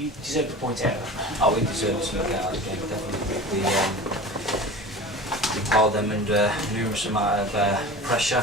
you deserve the point out? Oh, we deserve to get out of the game, definitely. We piled them under numerous amount of pressure.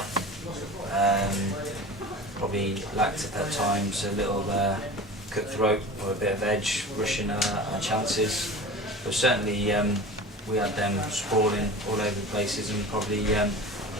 Probably lacked at times a little cutthroat or a bit of edge, rushing our chances. But certainly we had them sprawling all over the places, and probably a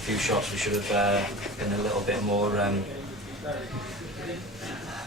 few shots we should have been a little bit more,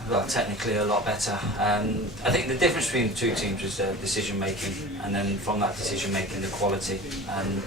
well, technically a lot better. I think the difference between the two teams was decision making, and then from that decision making, the quality. And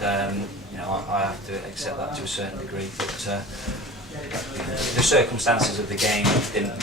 you know, I have to accept that to a certain degree. But the circumstances of the game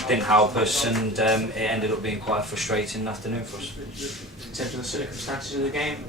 didn't help us, and it ended up being quite a frustrating afternoon for us. In terms of the circumstances of the game?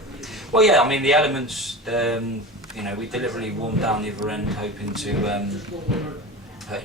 Well, yeah, I mean the elements. You know, we deliberately warmed down the other end, hoping to,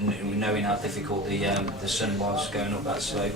knowing how difficult the sun was going up that slope,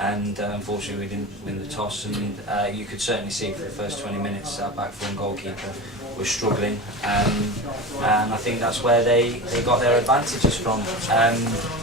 and unfortunately we didn't win the toss. And you could certainly see for the first 20 minutes our back four and goalkeeper was struggling, and I think that's where they got their advantages from.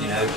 You know,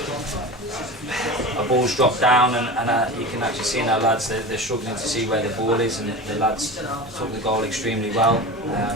a ball's dropped down, and you can actually see in our lads they're struggling to see where the ball is, and the lads took the goal extremely well.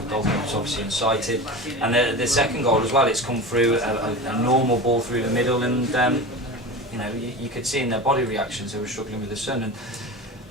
Goalkeeper's obviously incited, and the second goal as well, it's come through a normal ball through the middle, and you know, you could see in their body reactions they were struggling with the sun. And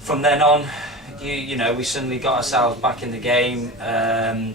from then on, you know, we suddenly got ourselves back in the game, and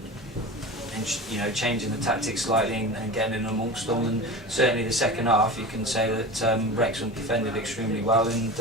you know, changing the tactics slightly and getting in amongst them. And certainly the second half, you can say that Wrexham defended extremely well, and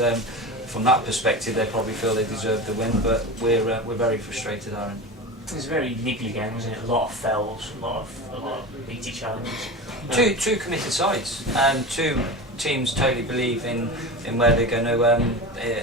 from that perspective, they probably feel they deserve the win. But we're very frustrated, Aaron. It was a very niggly game, wasn't it? A lot of fouls, a lot of meaty challenges. Two committed sides, and two teams totally believe in where they're going to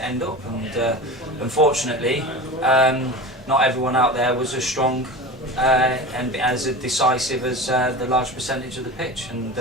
end up. And unfortunately, not everyone out there was as strong and as decisive as the large percentage of the pitch. And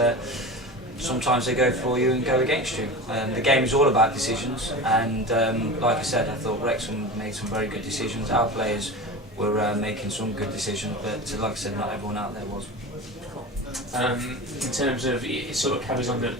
sometimes they go for you and go against you. The game is all about decisions, and like I said, I thought Wrexham made some very good decisions. Our players were making some good decisions, but like I said, not everyone out there was. In terms of, it sort of carries on the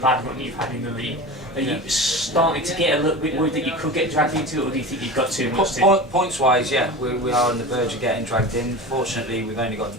bad run you've had in the league. Are you starting to get a little bit worried that you could get dragged into it, or do you think you've got too much to? Points wise, yeah, we are on the verge of getting dragged in. Fortunately, we've only got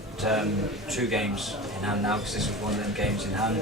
2 games in hand now, because this was one of them games in hand.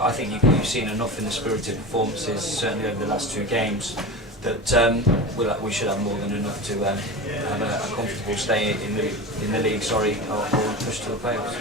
I think you've seen enough in the spirited performances, certainly over the last 2 games, that we should have more than enough to have a comfortable stay in the league, or push to the playoffs.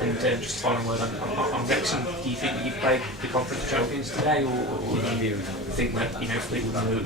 And just a final word on Wrexham, do you think that you've played the Conference Champions today, or do you think that, you know, Fleetwood will move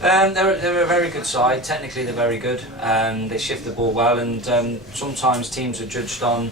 on? They're a very good side. Technically they're very good, and they shift the ball well, and sometimes teams are judged on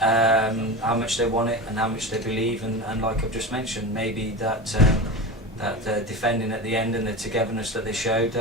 how much they want it and how much they believe, and like I've just mentioned, maybe that defending at the end and the togetherness that they showed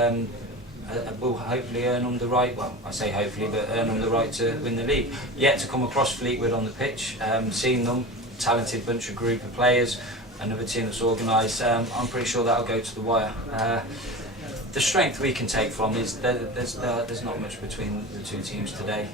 will hopefully earn them the right, well, I say hopefully, but earn them the right to win the league. Yet to come across Fleetwood on the pitch, seeing them, talented bunch of group of players, another team that's organised, I'm pretty sure that'll go to the wire. The strength we can take from is there's not much between the two teams today.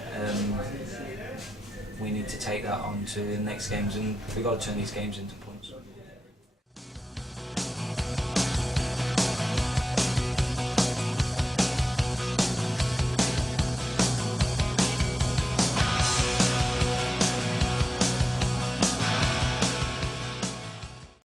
We need to take that on to the next games, and we've got to turn these games into points.